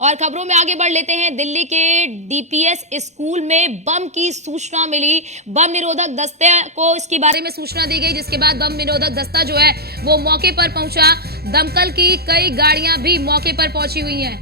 और खबरों में आगे बढ़ लेते हैं। दिल्ली के डीपीएस स्कूल में बम की सूचना मिली। बम निरोधक दस्ते को इसके बारे में सूचना दी गई, जिसके बाद बम निरोधक दस्ता जो है वो मौके पर पहुंचा। दमकल की कई गाड़ियां भी मौके पर पहुंची हुई हैं।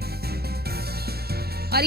और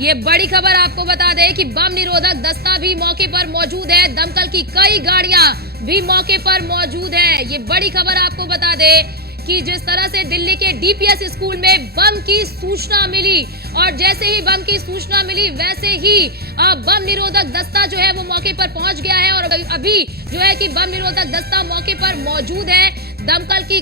ये बड़ी खबर आपको बता दें कि बम निरोधक दस्ता भी मौके पर मौजूद है। दमकल की कई गाड़ियां भी मौके पर मौजूद है। ये बड़ी खबर आपको बता दें कि जिस तरह से दिल्ली के डीपीएस स्कूल में बम की सूचना मिली और जैसे ही बम की सूचना मिली वैसे ही बम निरोधक दस्ता जो है वो मौके पर पहुंच गया है। और अभी जो है कि बम निरोधक दस्ता मौके पर मौजूद है। दमकल की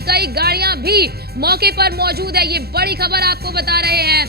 कई गाड़ियां भी मौके पर मौजूद है। ये बड़ी खबर आपको बता रहे हैं।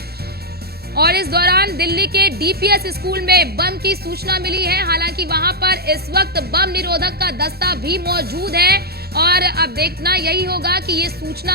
और इस दौरान दिल्ली के डीपीएस स्कूल में बम की सूचना मिली है। हालांकि वहां पर इस वक्त बम निरोधक का दस्ता भी मौजूद है। और अब देखना यही होगा कि ये सूचना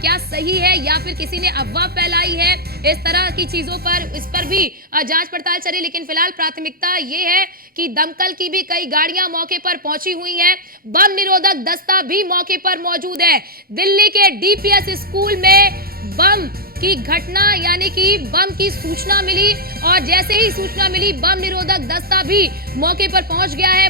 क्या सही है या फिर किसी ने अफवाह फैलाई है। इस तरह की चीजों पर इस पर भी जांच पड़ताल चले, लेकिन फिलहाल प्राथमिकता ये है कि दमकल की भी कई गाड़ियां मौके पर पहुंची हुई हैं। बम निरोधक दस्ता भी मौके पर मौजूद है। दिल्ली के डीपीएस स्कूल में बम की घटना यानी कि बम की सूचना मिली और जैसे ही सूचना मिली बम निरोधक दस्ता भी मौके पर पहुंच गया है।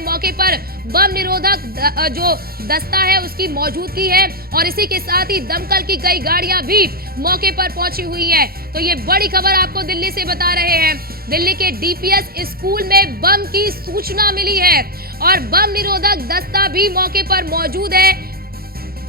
मौके पर बम निरोधक जो दस्ता है उसकी मौजूदगी है और इसी के साथ ही दमकल की कई गाड़ियां भी मौके पर पहुंची हुई हैं। तो ये बड़ी खबर आपको दिल्ली से बता रहे हैं। दिल्ली के डीपीएस स्कूल में बम की सूचना मिली है और बम निरोधक दस्ता भी मौके पर मौजूद है।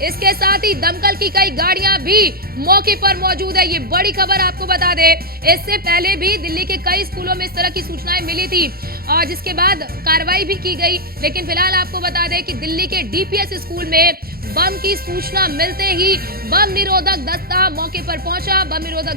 इसके साथ ही दमकल की कई गाड़ियां भी मौके पर मौजूद है। ये बड़ी खबर आपको बता दें, इससे पहले भी दिल्ली के कई स्कूलों में इस तरह की सूचनाएं मिली थी और जिसके बाद कार्रवाई भी की गई। लेकिन फिलहाल आपको बता दें कि दिल्ली के डीपीएस स्कूल में बम की सूचना मिलते ही बम निरोधक दस्ता मौके पर पहुंचा। बम निरोधक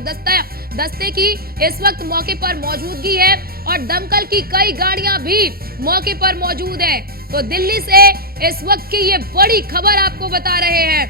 दस्ते की इस वक्त मौके पर मौजूदगी है और दमकल की कई गाड़ियां भी मौके पर मौजूद है। तो दिल्ली से इस वक्त की ये बड़ी खबर आपको बता रहे हैं।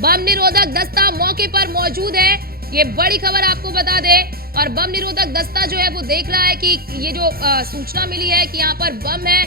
बम निरोधक दस्ता मौके पर मौजूद है। ये बड़ी खबर आपको बता दें और बम निरोधक दस्ता जो है वो देख रहा है कि ये जो सूचना मिली है कि यहाँ पर बम है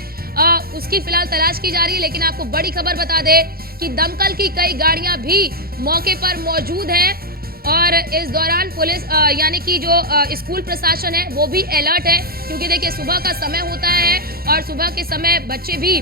उसकी फिलहाल तलाश की जा रही है। लेकिन आपको बड़ी खबर बता दें कि दमकल की कई गाड़ियां भी मौके पर मौजूद हैं और इस दौरान पुलिस यानी कि जो स्कूल प्रशासन है वो भी अलर्ट है, क्योंकि देखिए सुबह का समय होता है और सुबह के समय बच्चे भी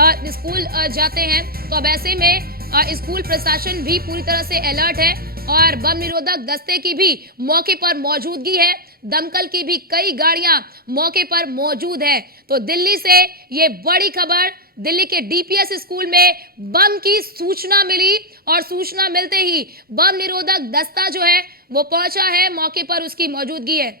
स्कूल जाते हैं। तो अब ऐसे में स्कूल प्रशासन भी पूरी तरह से अलर्ट है और बम निरोधक दस्ते की भी मौके पर मौजूदगी है। दमकल की भी कई गाड़ियां मौके पर मौजूद है। तो दिल्ली से ये बड़ी खबर, दिल्ली के डीपीएस स्कूल में बम की सूचना मिली और सूचना मिलते ही बम निरोधक दस्ता जो है वो पहुंचा है, मौके पर उसकी मौजूदगी है।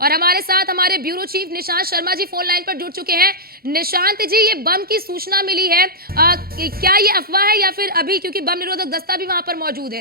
और हमारे साथ हमारे bureau chief Nishant Sharma ji phone line पर जुड़ चुके हैं। निशांत जी, ये बम की सूचना मिली है, क्या ये अफवाह है या फिर अभी, क्योंकि बम निरोधक दस्ता भी वहां पर मौजूद है?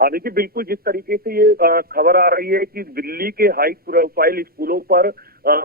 हाँ देखिए, बिल्कुल जिस तरीके से ये खबर आ रही है कि दिल्ली के हाई प्रोफाइल स्कूलों पर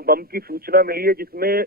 बम की सूचना मिली है, जिसमें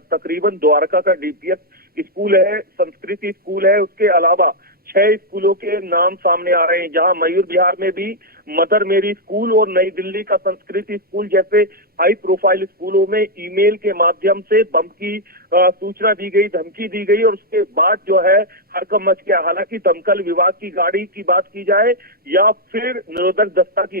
तकरीबन द्वारका का डीपीएस स्कूल है, संस्कृति स्कूल है, उसके अलावा 6 स्कूलों के नाम सामने आ रहे हैं, जहां मयूर विहार में भी मदर मेरी स्कूल और नई दिल्ली का संस्कृति स्कूल जैसे हाई प्रोफाइल स्कूलों में ईमेल के माध्यम से बम की सूचना दी गई, धमकी दी गई और उसके बाद जो है हड़कंप मच गया। हालांकि दमकल विभाग की गाड़ी की बात की जाए या फिर निरोधक दस्ता की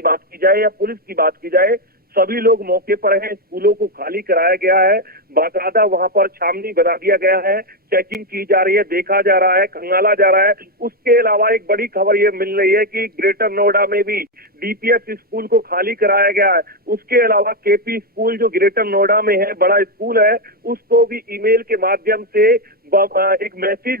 बात की जाए या पुलिस की बात की जाए, सभी लोग मौके पर हैं। स्कूलों को खाली कराया गया है, बाकायदा वहां पर छावनी बना दिया गया है, चेकिंग की जा रही है, देखा जा रहा है, खंगाला जा रहा है। उसके अलावा एक बड़ी खबर ये मिल रही है कि ग्रेटर नोएडा में भी डीपीएस स्कूल को खाली कराया गया है। उसके अलावा केपी स्कूल जो ग्रेटर नोएडा में है, बड़ा स्कूल है, उसको भी ईमेल के माध्यम से एक मैसेज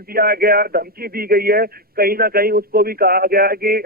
दिया गया, धमकी दी गई है। कहीं ना कहीं उसको भी कहा गया है कि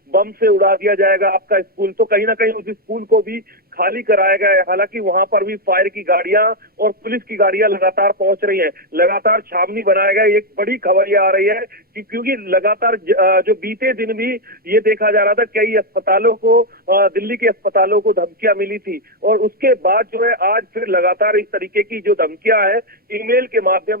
बम से उड़ा दिया जाएगा आपका स्कूल। तो कहीं ना कहीं उस स्कूल को भी खाली कराया गया है। हालांकि वहां पर भी फायर की गाड़ियां और पुलिस की गाड़ियां लगातार पहुंच रही हैं, लगातार छावनी बनाया गया। एक बड़ी खबर ये आ रही है कि क्योंकि लगातार जो बीते दिन भी ये देखा जा रहा था, कई अस्पतालों को, दिल्ली के अस्पतालों को धमकियां मिली थी और उसके बाद जो है आज फिर लगातार इस तरीके की जो धमकियां है ईमेल के माध्यम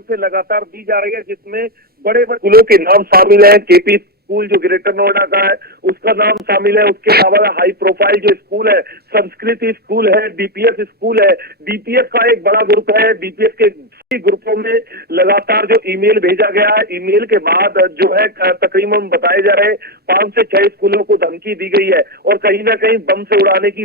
से लगातार दी जा रही है, जिसमें बड़े बड़े स्कूलों के नाम शामिल है। केपी स्कूल जो ग्रेटर नोएडा का है उसका नाम शामिल है। उसके अलावा हाई प्रोफाइल जो स्कूल है संस्कृत स्कूल है, डीपीएस स्कूल है। डीपीएस का एक बड़ा ग्रुप है। डीपीएस के ग्रुपों में लगातार जो ईमेल भेजा गया है, ईमेल के बाद जो है तकरीबन बताए जा रहे 5 से 6 स्कूलों को धमकी दी गई है और कहीं ना कहीं बम से उड़ाने की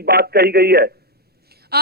बात कही गई है।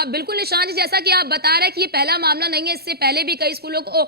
बिल्कुल निशान जी, जैसा कि आप बता रहे हैं कि ये पहला मामला नहीं है, इससे पहले भी कई स्कूलों को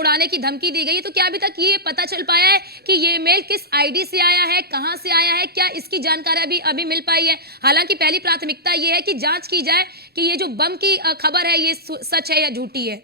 उड़ाने की धमकी दी गई है। तो क्या अभी तक ये पता चल पाया है कि ये मेल किस आईडी से आया है, कहां से आया है? क्या इसकी जानकारी अभी मिल पाई है? हालांकि पहली प्राथमिकता ये है कि जांच की जाए कि ये जो बम की खबर है ये सच है या झूठी है।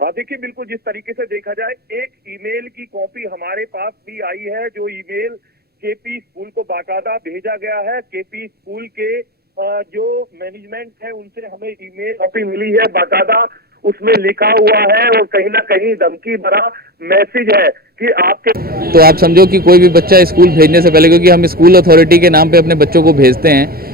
हाँ देखिए, बिल्कुल जिस तरीके से देखा जाए, एक ईमेल की कॉपी हमारे पास भी आई है, जो ईमेल केपी स्कूल को बाकायदा भेजा गया है। केपी स्कूल के जो मैनेजमेंट है उनसे हमें ईमेल कॉपी मिली है बाकायदा, उसमें लिखा हुआ है और कहीं ना कहीं धमकी भरा मैसेज है कि आपके। तो आप समझो कि कोई भी बच्चा स्कूल भेजने से पहले, क्योंकि हम स्कूल अथॉरिटी के नाम पे अपने बच्चों को भेजते हैं,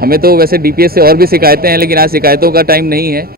हमें तो वैसे डीपीएस से और भी शिकायतें हैं, लेकिन आज शिकायतों का टाइम नहीं है।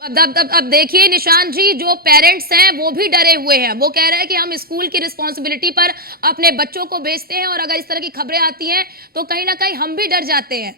अब देखिए निशान जी, जो पेरेंट्स हैं वो भी डरे हुए हैं। वो कह रहे हैं कि हम स्कूल की रिस्पॉन्सिबिलिटी पर अपने बच्चों को भेजते हैं और अगर इस तरह की खबरें आती हैं तो कहीं ना कहीं हम भी डर जाते हैं।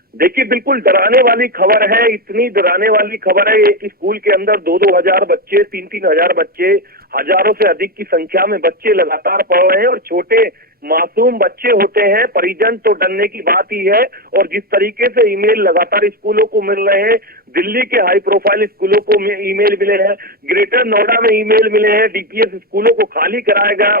देखिए, बिल्कुल डराने वाली खबर है। इतनी डराने वाली खबर है। एक स्कूल के अंदर 2-2 हजार बच्चे, 3-3 हजार बच्चे, हजारों से अधिक की संख्या में बच्चे लगातार पढ़ रहे हैं और छोटे मासूम बच्चे होते हैं। परिजन तो डरने की बात ही है। और जिस तरीके से ईमेल लगातार स्कूलों को मिल रहे हैं, दिल्ली के हाई प्रोफाइल स्कूलों को ईमेल मिले हैं, ग्रेटर नोएडा में ईमेल मिले हैं, डीपीएस स्कूलों को खाली कराया गया,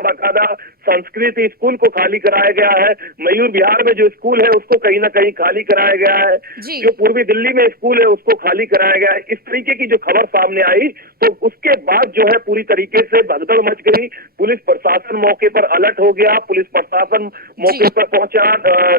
बाकायदा संस्कृत स्कूल को खाली कराया गया है, मयूर विहार में जो स्कूल है उसको कहीं ना कहीं खाली कराया गया है, जो पूर्वी दिल्ली में स्कूल है उसको खाली कराया गया है। इस तरीके की जो खबर सामने आई तो उसके बाद जो है पूरी तरीके से भगदड़ मच गई। पुलिस प्रशासन मौके पर अलर्ट हो गया। पुलिस प्रशासन मौके पर पहुंचा।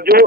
जो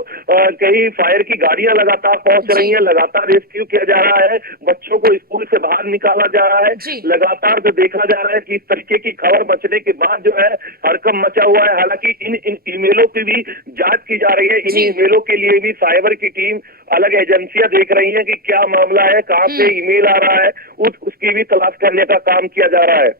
कई फायर की गाड़ियां लगातार पहुंच रही हैं, लगातार रेस्क्यू किया जा रहा है, बच्चों को स्कूल से बाहर निकाला जा रहा है। लगातार जो देखा जा रहा है कि इस तरीके की खबर बचने के बाद जो है हड़कंप मचा हुआ है। हालांकि इन ईमेलों की भी जांच की जा रही है। इन ईमेलों के लिए भी साइबर की टीम, अलग एजेंसियां देख रही हैं कि क्या मामला है, कहां से ईमेल आ रहा है, उसकी भी तलाश करने का काम किया जा रहा है।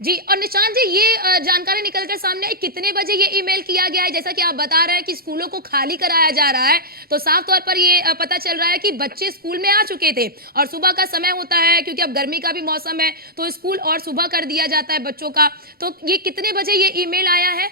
जी, और निशान जी, ये जानकारी निकल कर सामने आई कितने बजे ये ईमेल किया गया है? जैसा कि आप बता रहे हैं कि स्कूलों को खाली कराया जा रहा है, तो साफ तौर पर ये पता चल रहा है कि बच्चे स्कूल में आ चुके थे और सुबह का समय होता है, क्योंकि अब गर्मी का भी मौसम है, तो स्कूल और सुबह कर दिया जाता है बच्चों का। तो ये कितने बजे ये ईमेल आया है?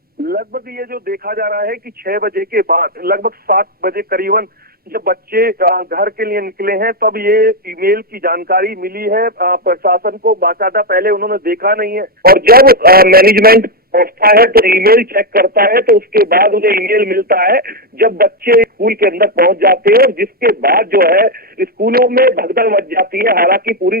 लगभग ये जो देखा जा रहा है कि 6 बजे के बाद, लगभग 7 बजे करीबन जब बच्चे घर के लिए निकले हैं तब ये ईमेल की जानकारी मिली है प्रशासन को। बाकायदा पहले उन्होंने देखा नहीं है और जब मैनेजमेंट पहुंचता है तो ईमेल चेक करता है, तो उसके बाद उन्हें ईमेल मिलता है जब बच्चे स्कूल के अंदर पहुंच जाते हैं और जिसके बाद जो है स्कूलों में भगदड़ मच जाती है। हालांकि पूरी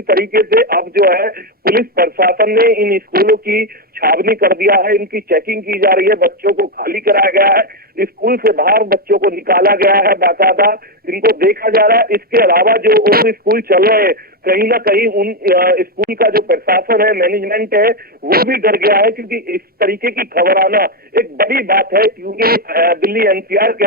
तरीके से अब जो है पुलिस प्रशासन ने इन स्कूलों की छावनी कर दिया है, इनकी चेकिंग की जा रही है, बच्चों को खाली कराया गया है, स्कूल से बाहर बच्चों को निकाला गया है, बाकायदा इनको देखा जा रहा है। इसके अलावा जो और स्कूल चल रहे हैं, कहीं ना कहीं उन स्कूल का जो प्रशासन है, मैनेजमेंट है, वो भी डर गया है, क्योंकि इस तरीके की खबर आना एक बड़ी बात है। क्योंकि दिल्ली एनसीआर के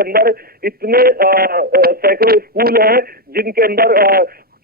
अंदर इतने सैकड़ों स्कूल हैं जिनके अंदर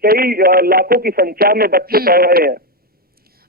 कई लाखों की संख्या में बच्चे पढ़ रहे हैं।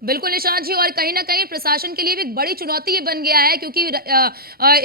बिल्कुल निशांत जी, और कहीं ना कहीं प्रशासन के लिए भी एक बड़ी चुनौती ये बन गया है, क्योंकि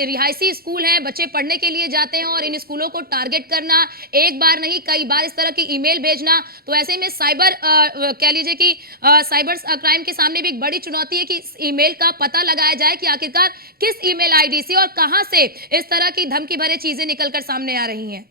रिहायशी स्कूल हैं, बच्चे पढ़ने के लिए जाते हैं और इन स्कूलों को टारगेट करना, एक बार नहीं कई बार इस तरह की ईमेल भेजना, तो ऐसे में साइबर कह लीजिए कि साइबर क्राइम के सामने भी एक बड़ी चुनौती है कि इस ईमेल का पता लगाया जाए कि आखिरकार किस ईमेल आईडी से और कहां से इस तरह की धमकी भरे चीजें निकलकर सामने आ रही हैं।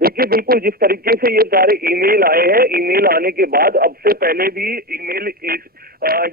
देखिए, बिल्कुल जिस तरीके से ये सारे ईमेल आए हैं, ईमेल आने के बाद अब से पहले भी ईमेल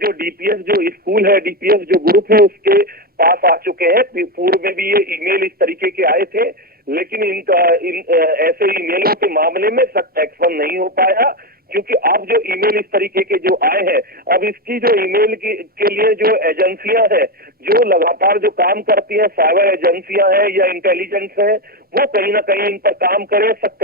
जो डीपीएस जो स्कूल है, डीपीएस जो ग्रुप है उसके पास आ चुके हैं। पूर्व में भी ये ईमेल इस तरीके के आए थे, लेकिन ऐसे ईमेलों के मामले में सख्त एक्शन नहीं हो पाया, क्योंकि अब जो ईमेल इस तरीके के जो आए हैं, अब इसकी जो ईमेल के लिए जो एजेंसियां हैं, जो लगातार जो काम करती हैं, साइबर एजेंसियां हैं या इंटेलिजेंस है, वो कहीं ना कहीं इन पर काम करें, सख्त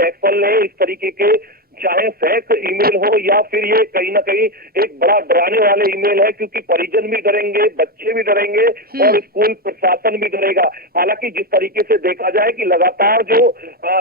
एक्शन लें। इस तरीके के चाहे फेक ईमेल हो या फिर ये कहीं ना कहीं एक बड़ा डराने वाले ईमेल है, क्योंकि परिजन भी डरेंगे, बच्चे भी डरेंगे और स्कूल प्रशासन भी डरेगा। हालांकि जिस तरीके से देखा जाए कि लगातार जो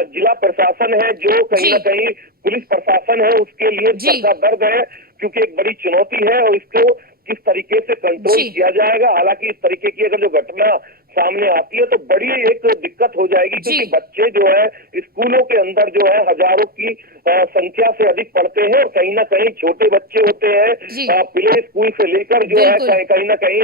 जिला प्रशासन है, जो कहीं ना कहीं पुलिस प्रशासन है, उसके लिए सर का दर्द है, क्योंकि एक बड़ी चुनौती है और इसको किस तरीके से कंट्रोल जी। किया जाएगा। हालांकि इस तरीके की अगर जो घटना सामने आती है तो बड़ी एक दिक्कत हो जाएगी, क्योंकि जी। बच्चे जो है स्कूलों के अंदर जो है हजारों की संख्या से अधिक पढ़ते हैं और कहीं ना कहीं छोटे बच्चे होते जी। हैं, प्ले स्कूल से लेकर जो है बिल्कुल। कहीं ना कहीं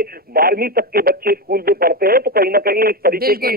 12वीं तक के बच्चे स्कूल में पढ़ते हैं, तो कहीं ना कहीं इस तरीके की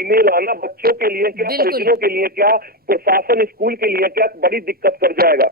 ईमेल आना बच्चों के लिए क्या, बिल्कुल। परिजनों के लिए क्या, प्रशासन स्कूल के लिए क्या बड़ी दिक्कत कर जाएगा।